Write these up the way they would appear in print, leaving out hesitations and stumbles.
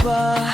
pa,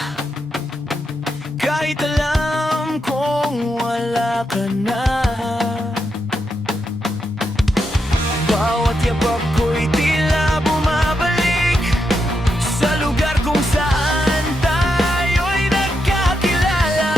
kahit alam kong wala ka na. Bawat yabak ko'y tila bumabalik sa lugar kung saan tayo'y nagkakilala.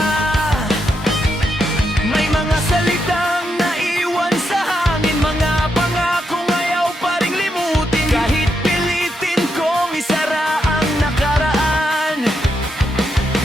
May mga salitang naiwan sa hangin, mga pangakong ayaw pa ring limutin. Kahit pilitin kong isara ang nakaraan,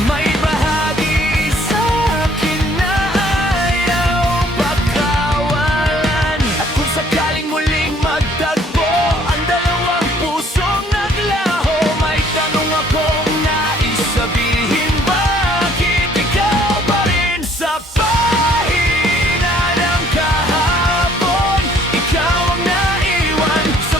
may bahagi sa akin na ayaw pagkawalan. At kung sakaling muling magtagpo ang dalawang pusong naglaho, may tanong akong nais sabihin: bakit ikaw pa rin sa pahina ng kahapon? Ikaw ang naiwan sa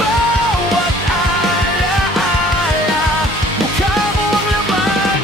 bawat alaala. Mukha mo ang laman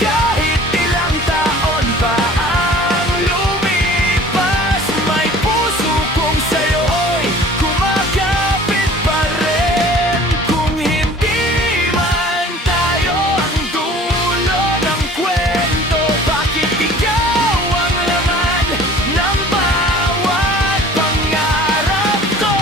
kahit ilang taon pa ang lumipas. May puso kong sa'yo'y kumakapit pa rin. Kung hindi man tayo ang dulo ng kwento, bakit ikaw ang laman ng bawat pangarap ko?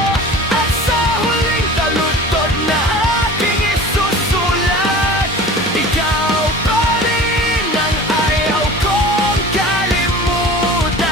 At sa huling taludtod na aking isusulat, ikaw pa rin ang ayaw kong kalimutan.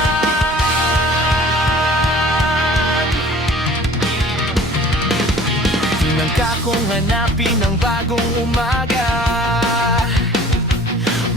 Tinangka kong hanapin ang bagong umaga,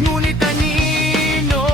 ngunit anino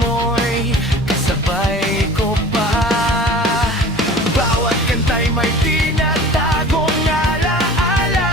mo'y kasabay ko pa. Bawat kanta'y may tinatagong alaala,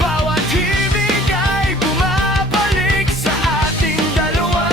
bawat himig ay bumabalik sa ating dalawa.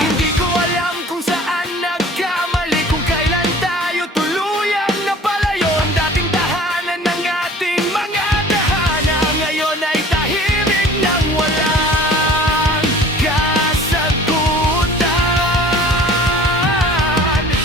Hindi ko alam kung saan nagkamali, kung kailan tayo tuluyang napalayo. Ang dating tahanan ng ating mga tadhana ngayon ay tahimik nang walang kasagutan.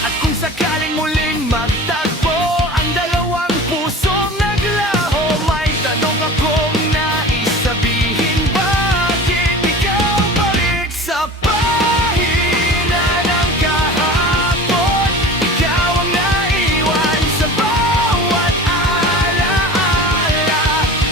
At kung sakaling muling magtagpo ang dalawang pusong naglaho, may tanong akong nais sabihin: bakit ikaw balik sa pahina ng kahapon? Ikaw ang naiwan sa bawat alaala.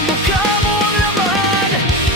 Mukha mo ang laman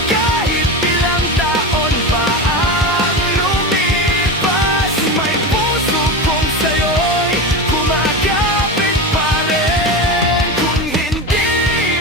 kahit ilang taon pa ang lumipas. May puso kong sa'yo'y kumakapit pa rin. Kung hindi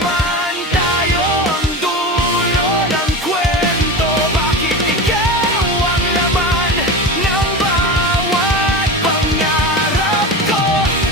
man tayo ang dulo ng kwento, bakit ikaw ang laman ng bawat pangarap ko?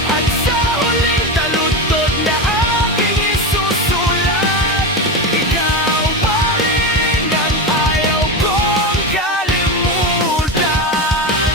At sa huling taludtod na aking isusulat, ikaw pa rin ang ayaw kong kalimutan.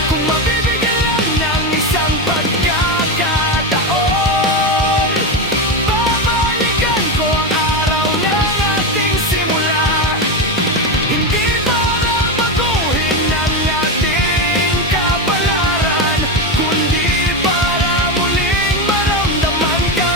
Kung mabibigyan lang ng isang pagkakataon, babalikan ko ang araw ng ating simula. Hindi para baguhin ang ating kapalaran, kundi para muling maramdaman ka.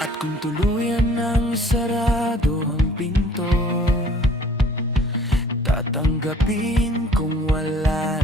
At kung tuluyan ng sarado ang pinto, tatanggapin kung wala